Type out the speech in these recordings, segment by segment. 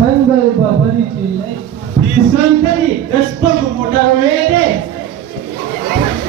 संगल बबरी की संतरी दस्तक मोटा वेदे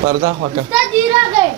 पर्दा होका जीरा गए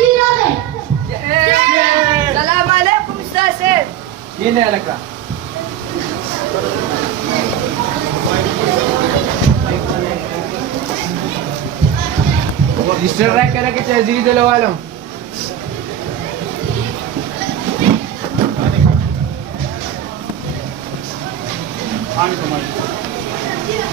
जीरा गए सलाम अलैकुम उस्ताद सर ये नहीं लगा रजिस्टर रख कर के चाहिए दिलो वालों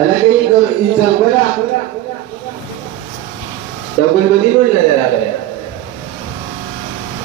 अलग ही इंसान बड़ा तो कोई बदी बोल नजर आ रहा है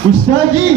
उस्ताद जी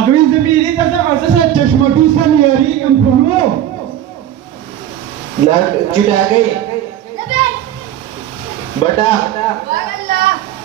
अगली ज़मीनी तक ऐसा चश्मा टूसा नहीं आ रही हम बोलो लाट चुटा गई बटा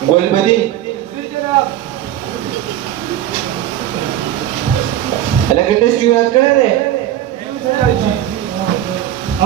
गोल बदी अलग टेस्ट याद कर रहे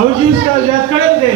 और जी उस्ताद याद कर दे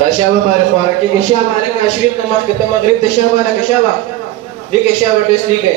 कशाबा बारे ख्वारा के कशाबा अलग अशरीफ नमक के मगरिब कशाबा अलग कशाबा देख कशाबा टेस्ट ठीक है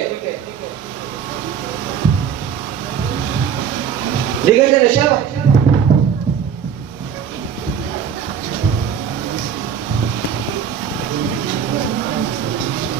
ठीक है कशाबा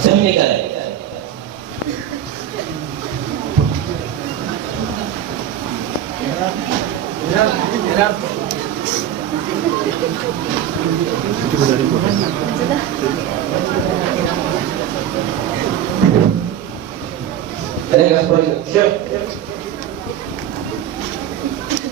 समझने का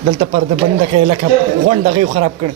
دلته پرده بند کړه لکه غونډه غي خراب کړ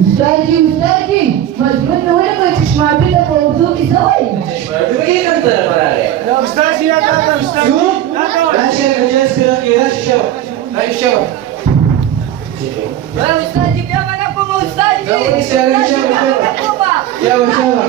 استاد جی مضمون نه وایي چې چشمابي د موضوع کې څه وایي چشمابي کوم طرف راغی استاد جی یاد راځه استاد راشه جلس کې راشه راشه استاد جی بیا باندې کوم استاد جی يا وشاوة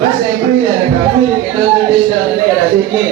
بس يبريد أنا كامل كده تدرس أنا كده تيجي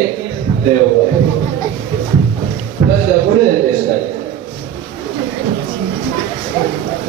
ده بس ده كله تدرس كده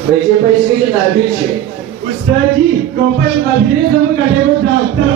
بيجي بيجي كده نابيل شيء استاد جی کوپل مدیره زمون کټه و ډاکټر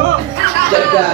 جدا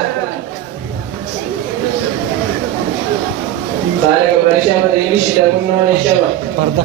سارے کا پریشان ہے انگلش دا منو نشوا پرده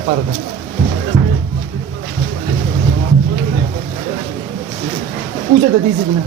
اوزه د دې ځګنه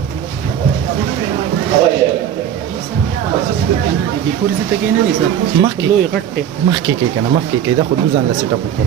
دي کورسي ته کې نه نيسه مخکې لوی غټه مخکې کې کنه مخکې کې دا خو ځان له سیټ اپ وکړ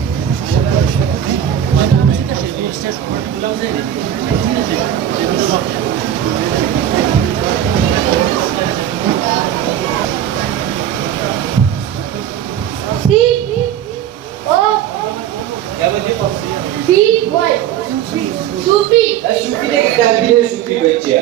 सूफी सूफी ने काबिले सूफी बच्चे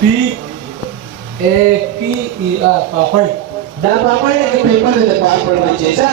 P A P E R पापड़ दा पापड़ है कि पेपर दे पापड़ बच्चे सा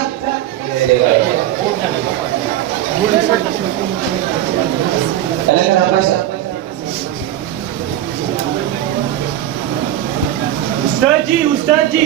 ये देखो अलग apa sah उस्ताद जी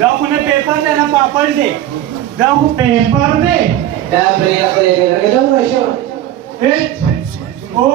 दा खुने पेपर दे ना पापड़ दे दा खु पेपर दे दा बरिया करे करके दो रशो H O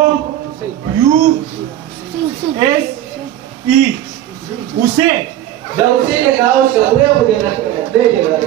U S E उसे दा उसे लगाओ सबरे हो देना दे दे दा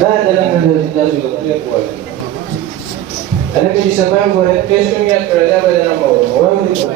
dalam dari juga kuat. Ada kerja sampai boleh test ni yang kerja pada nama orang itu.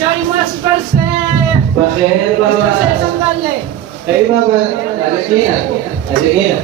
Cari master se. Bakher bawa. Saya sambal le. Hey baba, ada kena.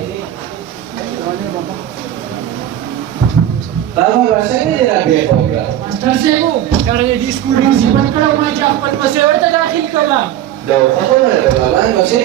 Baba bahasa ni dia nak biar program. Master से वो करे दी school principal करो मैं जा पर बसे और दाखिल करा Dah, apa nak baba bahasa?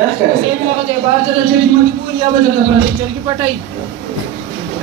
नाच काय सेम वगैरे बाहेरच्या चर्चीमध्ये पूर या बद्दल प्रदेश चर्ची पटाई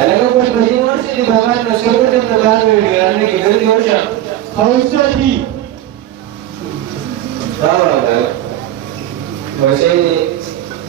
अलग कोई बड़ी वर्ष की भगवान ने सर्वोच्च प्रभाव में विज्ञान ने किधर की वर्षा हौसा जी बाबा वैसे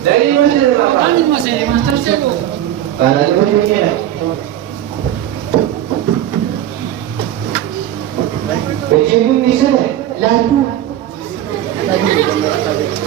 दाई वर्ष बाबा आम्ही मसे मास्टर सेवो काना तो ठीक है बच्चे को निशा है लाडू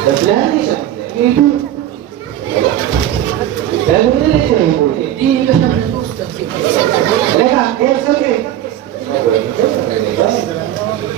बदला नहीं सकते ये तो क्या बोलने लेते हैं बोलिए तीन का शब्द लेगा एक सके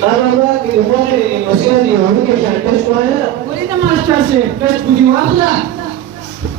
बाबा की उम्र मसीहा जी होने के शांतिश को है बोली ना मास्टर से बस बुझी वाला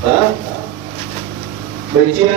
हाँ बच्चे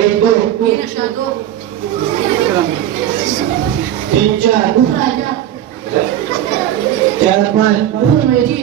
एक दो तीन शादो तीन चार राजा चार पाँच मेजी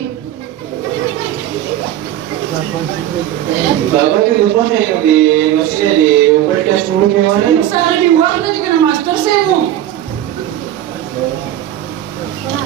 बाबा की दुकान है कि मसीहा जी ऊपर क्या शुरू में वाले सारे भी हुआ ना लेकिन मास्टर सेवो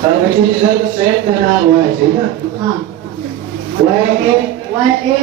अब बच्चे जिधर सेट करना हुआ है सही ना हाँ वाई ए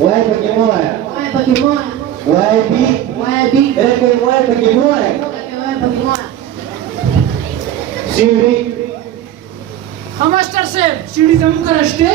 वाई Pokemon है Pokemon Y B YB Y Pokemon है Pokemon सीढ़ी हा मास्टर सेव शिडी जमू करष्टे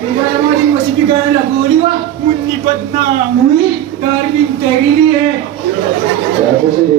बिगार माझी वसी बिगार लागोली वा मुन्नी पदना मुई डार्विन तेरीली है आपको से दे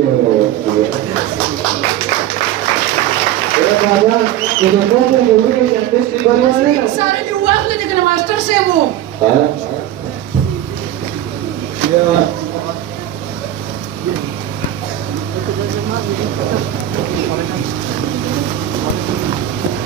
बाबा ये तो बहुत लोगों के शांतिश की बात है सारे भी हुआ ना लेकिन मास्टर सेवो हाँ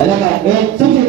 अलग है तुझे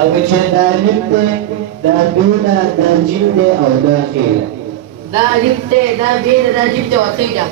अब चंदालिप्ते दादूना दाजिंदे और दाखिल Da lipte da bine da lipte oteja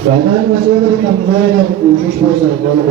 Bahan masih kemana yang usus besar kalau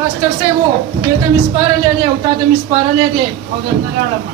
master सेवो ये तो मिस्पार ले ले उठा तो मिस्पार ले दे और ना लाड़ा मा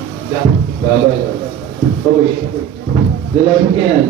Baba, bagus. Dalam mungkin.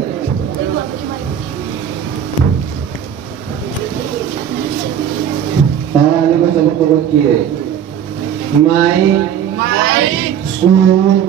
Ini macam apa buat kira? My school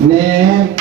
name.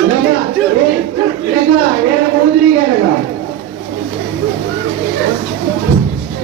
Lega, putri kan lega.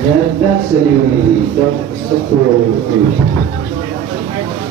Ya dah seliwi, dah sepuluh.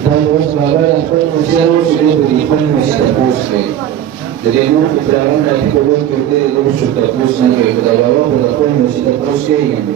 Dan was baba apa masih sudah berikan masih terus ni. Jadi mau keterangan nanti kalau kita itu sudah terus nanti kita bawa berapa masih terus ke ini.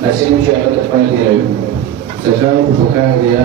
Asal mesti ada tempat dia. Sekarang bukan dia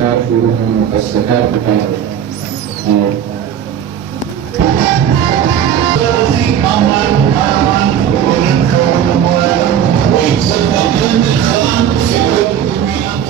kartu sekarang bukan.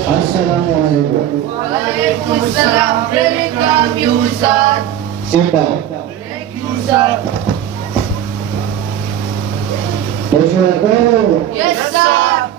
Assalamualaikum. Waalaikumsalam Welcome you sir Siapa? Thank you sir Bersyukur. Yes sir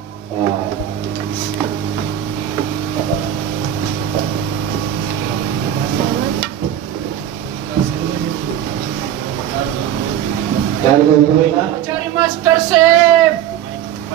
Kalau begitu, cari master save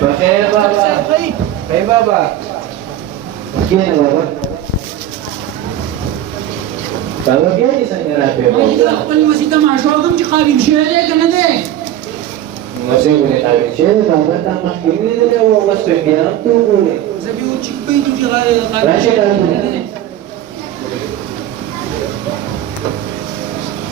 pakai baba. भाई Hey baba. Gimana baba? Baba gimana di sana rapi ما baba? يدخل وسيطة مع شوقهم تقابل شيء كنا ده Masih boleh tahu sih baba tamak ini dia mau mas pendiam tu boleh. زبي وتشيك بيتو في غاية Rasa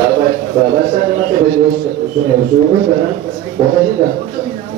kalau baba sana masih berdoa sunai sunai kan? Bukan juga.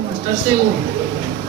Master save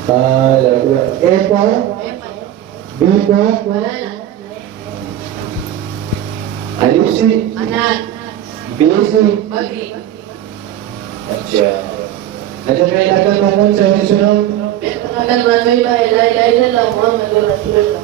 Lalu Eko, Biko, Walala Alisi, Anan Bisi. Bagri अच्छा अच्छा मैं अगर मोहम्मद से सुनाऊं Akan manwai la ilaha illallah Muhammadur Rasulullah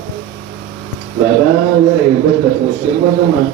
बाबा अगर एक बार मुश्किल को तो मां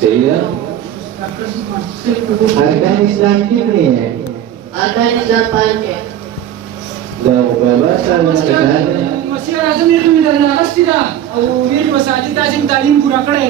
सही है अरकान इस्लाम की नहीं है Akan Islam panche बाबा साहब ने مسير اعظم يرمي من الغسل ده او يرمي مساجد لازم تعليم كره کړه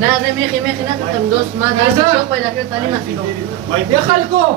نه زه میخي نه کړم دوست ما دا شوق پیدا کړ تعلیم حاصل کړم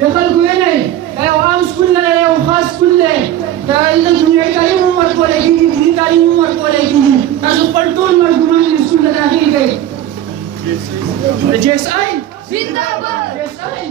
د خلکو وینئ دا یو عام سکول نه دی یو خاص سکول دی دا هلته دنیایي تعلیم هم ورکولی کېږي دیني تعلیم هم ورکولی کېږي تاسو خپل ټول ماشومان دې سکول ته داخل کړئ جیس آی زنده‌باد جیس آی